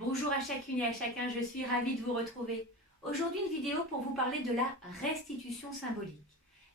Bonjour à chacune et à chacun, je suis ravie de vous retrouver. Aujourd'hui, une vidéo pour vous parler de la restitution symbolique.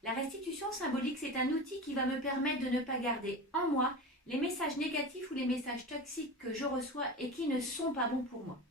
La restitution symbolique, c'est un outil qui va me permettre de ne pas garder en moi les messages négatifs ou les messages toxiques que je reçois et qui ne sont pas bons pour moi.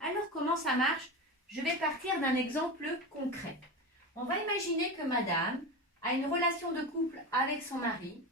Alors, comment ça marche? Je vais partir d'un exemple concret. On va imaginer que madame a une relation de couple avec son mari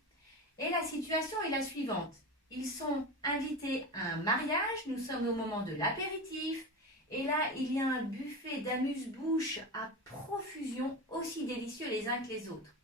et la situation est la suivante. Ils sont invités à un mariage, nous sommes au moment de l'apéritif, et là, il y a un buffet d'amuse-bouche à profusion, aussi délicieux les uns que les autres.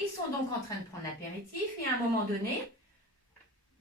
Ils sont donc en train de prendre l'apéritif, et à un moment donné,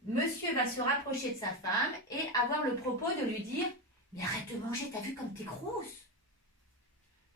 monsieur va se rapprocher de sa femme et avoir le propos de lui dire « Mais arrête de manger, t'as vu comme t'es grosse ?»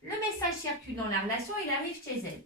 Le message circule dans la relation, il arrive chez elle.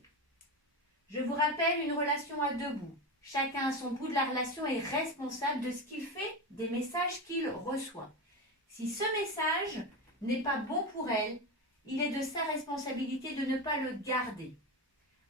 Je vous rappelle une relation à deux bouts. Chacun à son bout de la relation est responsable de ce qu'il fait, des messages qu'il reçoit. Si ce message n'est pas bon pour elle, il est de sa responsabilité de ne pas le garder.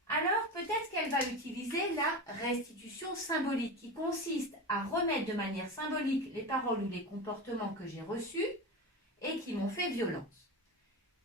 Alors peut-être qu'elle va utiliser la restitution symbolique qui consiste à remettre de manière symbolique les paroles ou les comportements que j'ai reçus et qui m'ont fait violence.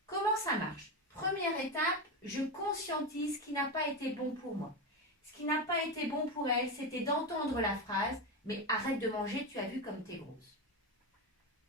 Comment ça marche? Première étape, je conscientise ce qui n'a pas été bon pour moi. Ce qui n'a pas été bon pour elle, c'était d'entendre la phrase « Mais arrête de manger, tu as vu comme t'es grosse ».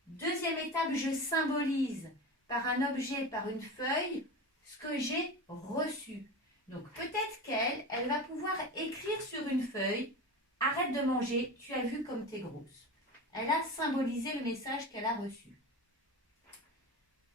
Deuxième étape, je symbolise par un objet, par une feuille, ce que j'ai reçu. Donc peut-être qu'elle va pouvoir écrire sur une feuille « Arrête de manger, tu as vu comme t'es grosse ». Elle a symbolisé le message qu'elle a reçu.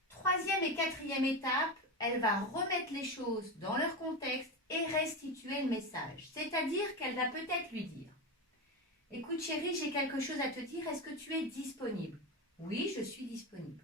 Troisième et quatrième étape, elle va remettre les choses dans leur contexte et restituer le message. C'est-à-dire qu'elle va peut-être lui dire « Écoute chérie, j'ai quelque chose à te dire, est-ce que tu es disponible ?» « Oui, je suis disponible.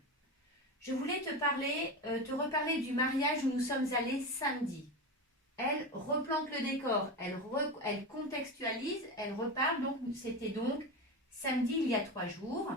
Je voulais te reparler du mariage où nous sommes allés samedi. » Elle replante le décor, elle contextualise, elle reparle, donc c'était donc samedi il y a 3 jours.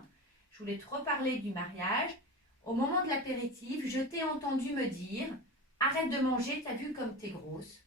Je voulais te reparler du mariage. Au moment de l'apéritif, je t'ai entendu me dire « Arrête de manger, t'as vu comme t'es grosse ».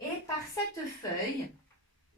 Et par cette feuille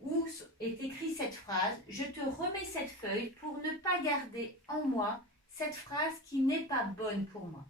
où est écrite cette phrase, je te remets cette feuille pour ne pas garder en moi cette phrase qui n'est pas bonne pour moi.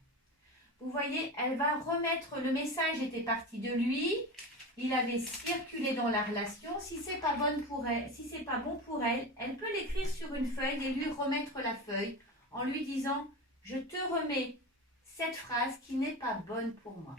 Vous voyez, elle va remettre, le message était parti de lui, il avait circulé dans la relation. Si c'est pas bon pour elle, elle peut l'écrire sur une feuille et lui remettre la feuille en lui disant « Je te remets cette phrase qui n'est pas bonne pour moi ».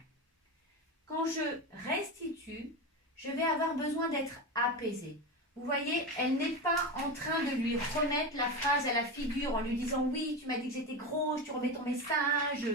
Quand je restitue, je vais avoir besoin d'être apaisée. Vous voyez, elle n'est pas en train de lui remettre la phrase à la figure en lui disant « Oui, tu m'as dit que j'étais grosse, tu remets ton message ».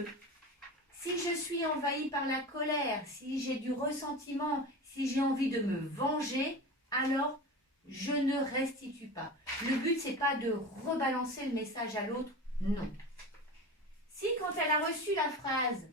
Si je suis envahie par la colère, si j'ai du ressentiment, si j'ai envie de me venger, alors je ne restitue pas. Le but, ce n'est pas de rebalancer le message à l'autre, non. Si quand elle a reçu la phrase,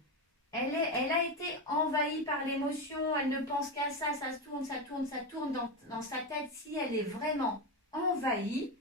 elle a été envahie par l'émotion, elle ne pense qu'à ça, ça tourne dans sa tête. Si elle est vraiment envahie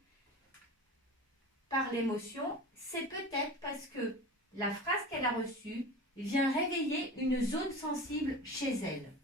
par l'émotion, c'est peut-être parce que la phrase qu'elle a reçue vient réveiller une zone sensible chez elle.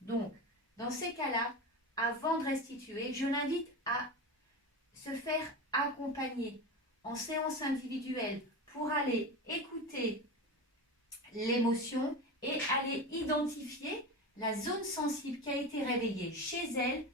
Donc, dans ces cas-là, avant de restituer, je l'invite à se faire accompagner en séance individuelle pour aller écouter l'émotion et aller identifier la zone sensible qui a été réveillée chez elle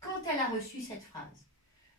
quand elle a reçu cette phrase.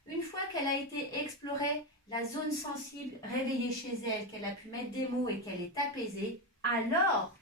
Une fois qu'elle a été explorée, la zone sensible réveillée chez elle, qu'elle a pu mettre des mots et qu'elle est apaisée, alors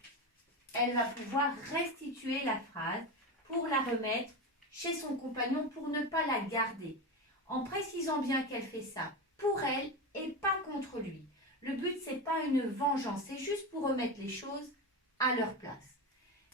elle va pouvoir restituer la phrase pour la remettre chez son compagnon pour ne pas la garder, en précisant bien qu'elle fait ça pour elle et pas contre lui. Le but, ce n'est pas une vengeance, c'est juste pour remettre les choses à leur place.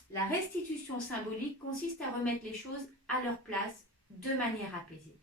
La restitution symbolique consiste à remettre les choses à leur place de manière apaisée.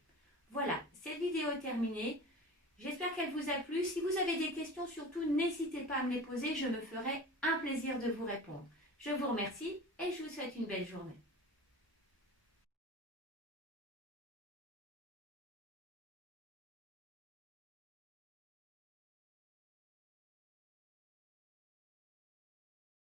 Voilà, cette vidéo est terminée. J'espère qu'elle vous a plu. Si vous avez des questions, surtout, n'hésitez pas à me les poser. Je me ferai un plaisir de vous répondre. Je vous remercie et je vous souhaite une belle journée.